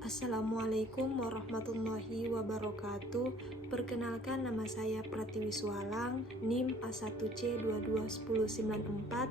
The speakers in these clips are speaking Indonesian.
Assalamualaikum warahmatullahi wabarakatuh. Perkenalkan, nama saya Pratiwi Suhalang, NIM A1C221094,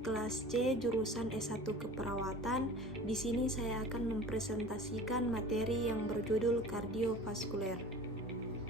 kelas C, jurusan S1 Keperawatan. Di sini saya akan mempresentasikan materi yang berjudul kardiovaskuler.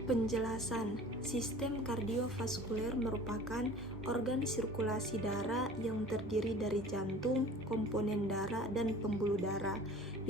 Penjelasan: sistem kardiovaskuler merupakan organ sirkulasi darah yang terdiri dari jantung, komponen darah, dan pembuluh darah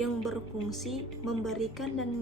yang berfungsi memberikan dan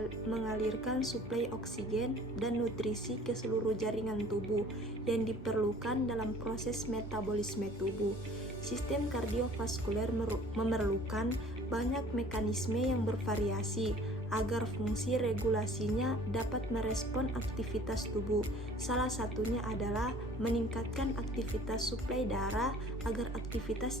mengalirkan suplai oksigen dan nutrisi ke seluruh jaringan tubuh yang diperlukan dalam proses metabolisme tubuh. Sistem kardiovaskuler memerlukan banyak mekanisme yang bervariasi agar fungsi regulasinya dapat merespon aktivitas tubuh. Salah satunya adalah meningkatkan aktivitas suplai darah agar aktivitas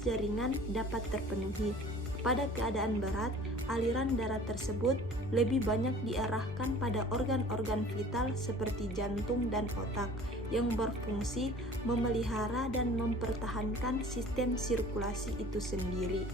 jaringan dapat terpenuhi. Pada keadaan berat, aliran darah tersebut lebih banyak diarahkan pada organ-organ vital seperti jantung dan otak yang berfungsi memelihara dan mempertahankan sistem sirkulasi itu sendiri.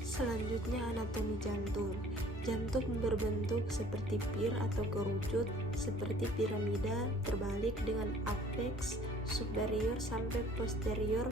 Selanjutnya, anatomi jantung. Jantung berbentuk seperti pir atau kerucut, seperti piramida terbalik dengan apeks superior sampai posterior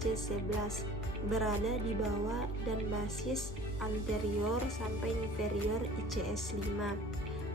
C11, berada di bawah, dan basis anterior sampai inferior ICS5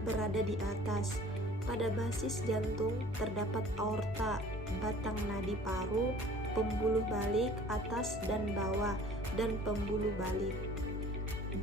berada di atas. Pada basis jantung terdapat aorta, batang nadi paru, pembuluh balik atas dan bawah, dan pembuluh balik.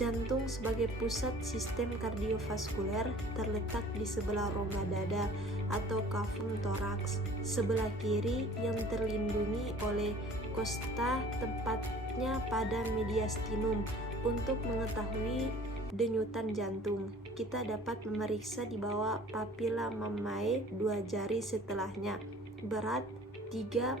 Jantung sebagai pusat sistem kardiovaskuler terletak di sebelah rongga dada atau cavum thorax sebelah kiri yang terlindungi oleh kosta, tempatnya pada mediastinum. Untuk mengetahui denyutan jantung, kita dapat memeriksa di bawah papilla mammae 2 jari setelahnya. Berat 3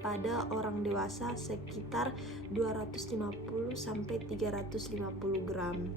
pada orang dewasa sekitar 250 sampai 350 gram.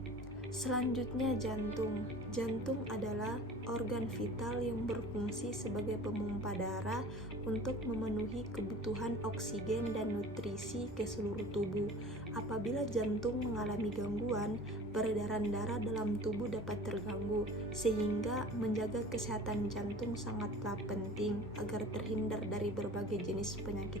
Selanjutnya, jantung. Jantung adalah organ vital yang berfungsi sebagai pemompa darah untuk memenuhi kebutuhan oksigen dan nutrisi ke seluruh tubuh. Apabila jantung mengalami gangguan, peredaran darah dalam tubuh dapat terganggu, sehingga menjaga kesehatan jantung sangatlah penting agar terhindar dari berbagai jenis penyakit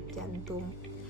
jantung.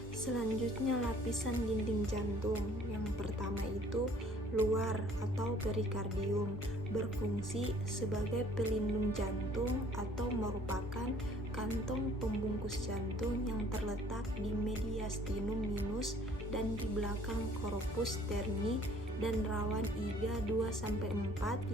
Selanjutnya, lapisan dinding jantung. Yang pertama itu luar atau perikardium, berfungsi sebagai pelindung jantung atau merupakan kantong pembungkus jantung yang terletak di mediastinum minus dan di belakang corpus sterni, dan rawan iga 2-4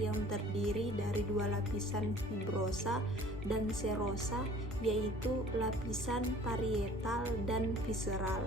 yang terdiri dari 2 lapisan fibrosa dan serosa, yaitu lapisan parietal dan visceral.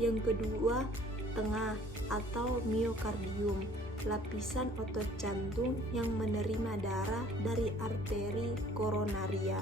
Yang kedua, tengah atau miokardium, lapisan otot jantung yang menerima darah dari arteri koronaria.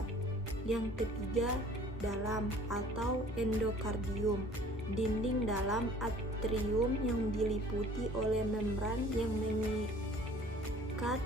Yang ketiga, dalam atau endokardium, dinding dalam atrium yang diliputi oleh membran yang mengikat,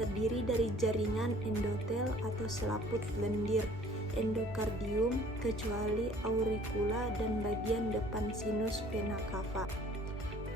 terdiri dari jaringan endotel atau selaput lendir endokardium kecuali auricula dan bagian depan sinus vena cava.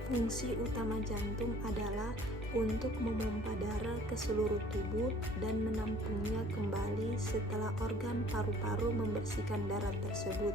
Fungsi utama jantung adalah untuk memompa darah ke seluruh tubuh dan menampungnya kembali setelah organ paru-paru membersihkan darah tersebut.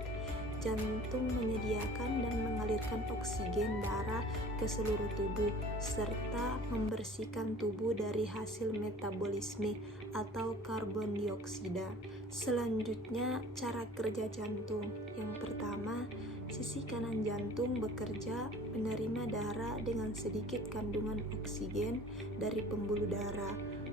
Jantung menyediakan dan mengalirkan oksigen darah ke seluruh tubuh, serta membersihkan tubuh dari hasil metabolisme atau karbon dioksida. Selanjutnya, cara kerja jantung. Yang pertama, sisi kanan jantung bekerja menerima darah dengan sedikit kandungan oksigen dari pembuluh darah.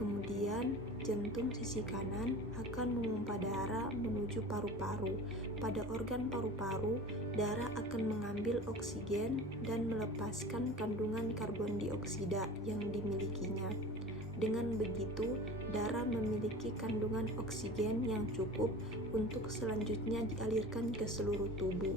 Kemudian, jantung sisi kanan akan memompa darah menuju paru-paru. Pada organ paru-paru, darah akan mengambil oksigen dan melepaskan kandungan karbon dioksida yang dimilikinya. Dengan begitu, darah memiliki kandungan oksigen yang cukup untuk selanjutnya dialirkan ke seluruh tubuh.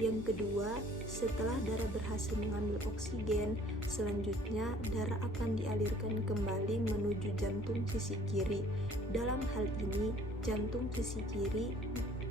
Yang kedua, setelah darah berhasil mengambil oksigen, selanjutnya darah akan dialirkan kembali menuju jantung sisi kiri. Dalam hal ini, jantung sisi kiri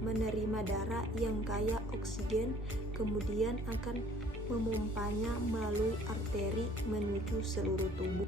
menerima darah yang kaya oksigen, kemudian akan memompanya melalui arteri menuju seluruh tubuh.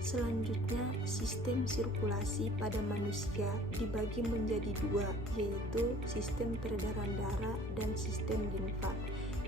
Selanjutnya, sistem sirkulasi pada manusia dibagi menjadi dua, yaitu sistem peredaran darah dan sistem limfa.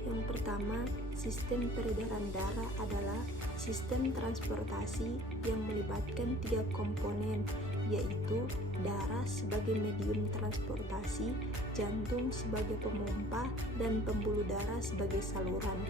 Yang pertama, sistem peredaran darah adalah sistem transportasi yang melibatkan tiga komponen, yaitu darah sebagai medium transportasi, jantung sebagai pemompa, dan pembuluh darah sebagai saluran.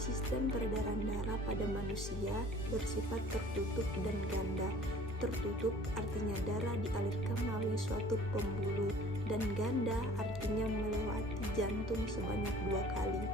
Sistem peredaran darah pada manusia bersifat tertutup dan ganda. Tertutup artinya darah dialirkan melalui suatu pembuluh, dan ganda artinya melewati jantung sebanyak 2 kali.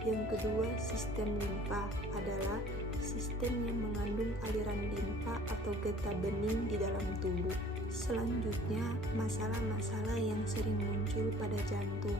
Yang kedua, sistem limfa adalah sistem yang mengandung aliran limfa atau getah bening di dalam tubuh. Selanjutnya, masalah-masalah yang sering muncul pada jantung.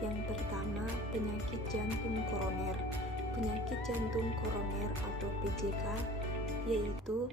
Yang pertama, penyakit jantung koroner. Penyakit jantung koroner atau PJK yaitu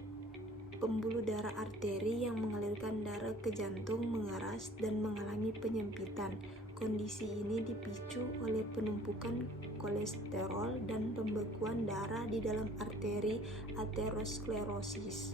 pembuluh darah arteri yang mengalirkan darah ke jantung mengeras dan mengalami penyempitan. Kondisi ini dipicu oleh penumpukan kolesterol dan pembekuan darah di dalam arteri aterosklerosis.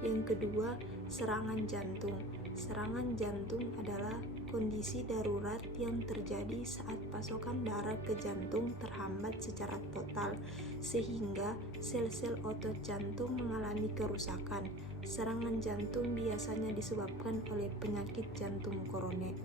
Yang kedua, serangan jantung. Serangan jantung adalah kondisi darurat yang terjadi saat pasokan darah ke jantung terhambat secara total, sehingga sel-sel otot jantung mengalami kerusakan. Serangan jantung biasanya disebabkan oleh penyakit jantung koroner.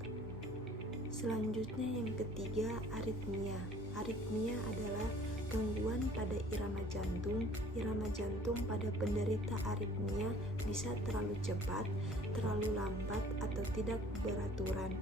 Selanjutnya yang ketiga, aritmia. Aritmia adalah gangguan pada irama jantung. Irama jantung pada penderita aritmia bisa terlalu cepat, terlalu lambat, atau tidak beraturan.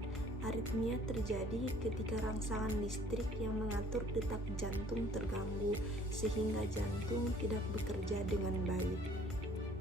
Aritmia terjadi ketika rangsangan listrik yang mengatur detak jantung terganggu, sehingga jantung tidak bekerja dengan baik.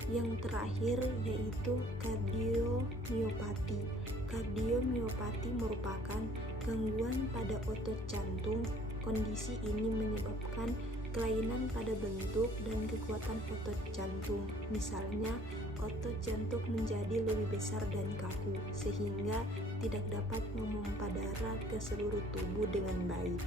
Yang terakhir yaitu kardiomiopati. Kardiomiopati merupakan gangguan pada otot jantung. Kondisi ini menyebabkan kelainan pada bentuk dan kekuatan otot jantung. Misalnya, otot jantung menjadi lebih besar dan kaku, sehingga tidak dapat memompa darah ke seluruh tubuh dengan baik.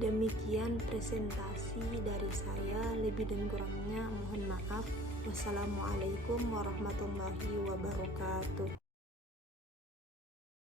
Demikian presentasi dari saya, lebih dan kurangnya mohon maaf. Wassalamualaikum warahmatullahi wabarakatuh.